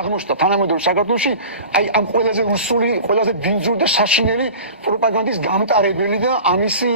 აღმოჩნდა თანამედროვე საქართველოში აი ამ ყველაზე რუსული, ყველაზე ბინძური და საშინელი პროპაგანდის გამტარებელი და ამისი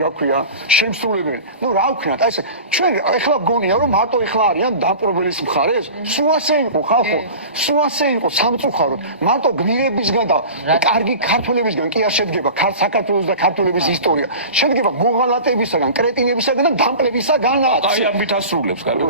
რა ქვია, შემსრულებელი. ნუ რა ვქნათ, აი ესე ჩვენ ეხლა გონია რომ მარტო ეხლა არიან დამპყრობელის მხარეს, სულ ასე იყო ხალხო, სულ ასე იყო სამწუხაროდ. მარტო გმირებისგან და კარგი ქართველებისგან კი არ შედგება საქართველოს და ქართველების ისტორია. შედგება მოღალატეებისგან, კრეტინებისგან და დამპლებისგანაც. აი ამით ასრულებს კარგად.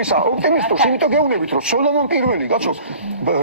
ისა ოპტიმისტურს, იმიტომ გეუბნებით რომ სოლომონ პირველი კაცო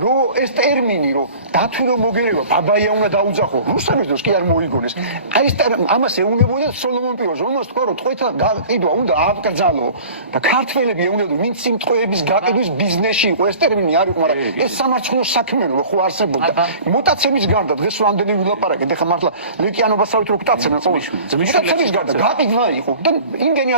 რო ეს ტერმინი რო დათვი რომ მოგერება ბაბაია უნდა დაუძახო რუსების დროს კი არ მოიგონეს აი ეს ამას ეუნებოდა სოლომონ პირველს რომელსაც თქვა რომ ტყვეთა გაყიდვა უნდა აკრძალო და ქართველები ეუნებოდა ვინც სიმტყეების გაყიდვის ბიზნესში იყო ეს ტერმინი არ იყო მაგრამ ეს სამარცხნო საქმიანობა ხო არსებობდა მუტაციების გარდა დღეს რამდენი ვილაპარაკეთ ეხლა მართლა ლეკიანობასავით რო გტაცებენ ყოველთვის მუტაციების გარდა გაყიდვა იყო და იმდენი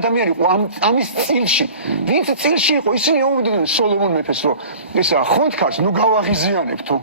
ადამიანი იყო ამის წილში ვინც წილში იყო ისინი ეუბნებოდნენ სოლომონ მეფეს რომ ისა ხონთქარს ნუ გავაღიზიანებთო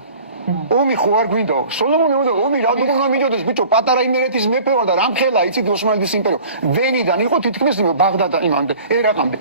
ომი ხო არ გვინდა სოლომონი უნდა ომი რა უნდა მიდოდეს ბიჭო პატარა იმერეთის მეფე ვარ და რამხელა იცით ოსმალეთის იმპერიო ვენიდან იყო თითქმის ბაღდადა იმამდე ერაყამდე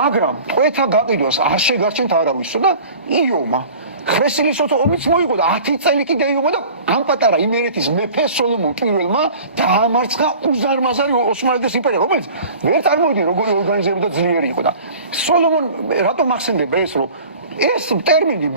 მაგრამ ტყვეთა გაყიდვას არ შეგარჩენთ არავისო და იომა ხრესილისოთო ომიც მოიგო და 10 წელი კიდე იომა და ამ პატარა იმერეთის მეფე სოლომონ პირველმა დაამარცხა უზარმაზარი ოსმალეთის იმპერია რომელიც ვერ წარმოვიდგინე როგორი ორგანიზებული და ძლიერი იყო და სოლომონ რატომ ახსენდება ეს რომ ეს ტერმინი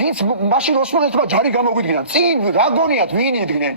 ვინც მაშინ ოსმალეთმა ჯარი გამოგვიდგინა წინ რა გონიათ ვინ იდგნენ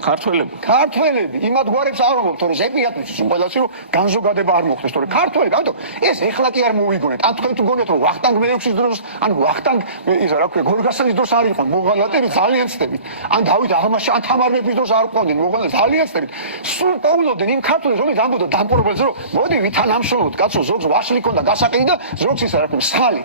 ქართველები იმად გვარებს არ მომობ თორე ზეპიატვის ყველასი რომ განზოგადება არ მოხდეს თორე ქართველები ამიტომ ეს ეხლა კი არ მოიგონეთ ან თქვენ თუ გონიათ რომ ვახტანგ მეექვსის დროს ან ვახტანგ ისა რა ქვია გორგასალის დროს არ იყვნენ მოღალატეები ძალიან ცდებით ან დავით აღმაშა ან თამარ მეფის დროს არ ყვნენ მოღალატეები ძალიან ცდებით სულ პოულობდნენ იმ ქართველებს რომელიც ამბობდა დამპყრობელზე რომ მოდი ვითანამშრომლოთ კაცო ზოგს ვაშლი ქონდა გასაყიდი და ზოგს ისა რა ქვია სხალი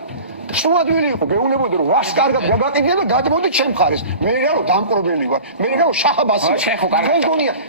სულადვილი იყო გეუბნებოდი რომ ვაშს კარგად გაგაყიდია და გადმოდი ჩემ მხარეს მე რა რომ დამპყრობელი ვარ მე რა რომ შაჰაბასი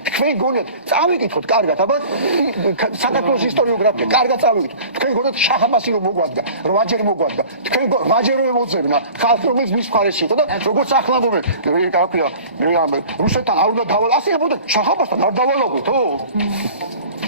თქვენ გონიათ წავიკითხოთ კარგად აბა საქართველოს ისტორიოგრაფია კარგად წავიკითხოთ თქვენ გონიათ შაჰაბასი რომ მოგვადგა რვაჯერ მოგვადგა თქვენ რვაჯეროვე მოძებნა ხალხი რომელიც მის მხარეს იყო და როგორც ახლა მომე რა ქვია რუსეთთან არ უნდა დავალ ასე აბა შაჰაბასთან არ დავალაგოთო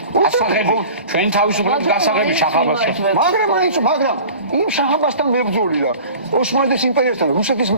ასაღები ჩვენ თავისუფლად გასაღები შაჰაბასთან მაგრამ იმ შაჰაბასთან მებრძოლი და ოსმალეთის იმპერიასთან რუსეთის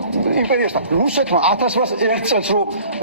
იმპერიასთან რუსეთმა 1801 წელს რო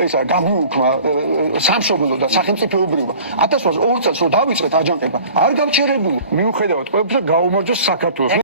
ისა გამიუქმა სამშობლო და სახელმწიფოებრიობა 1802 წელს რო დავიწყეთ აჯანყება არ გავჩერებული მიუხედავად ყველაფერისა გაუმარჯოს საქართველოს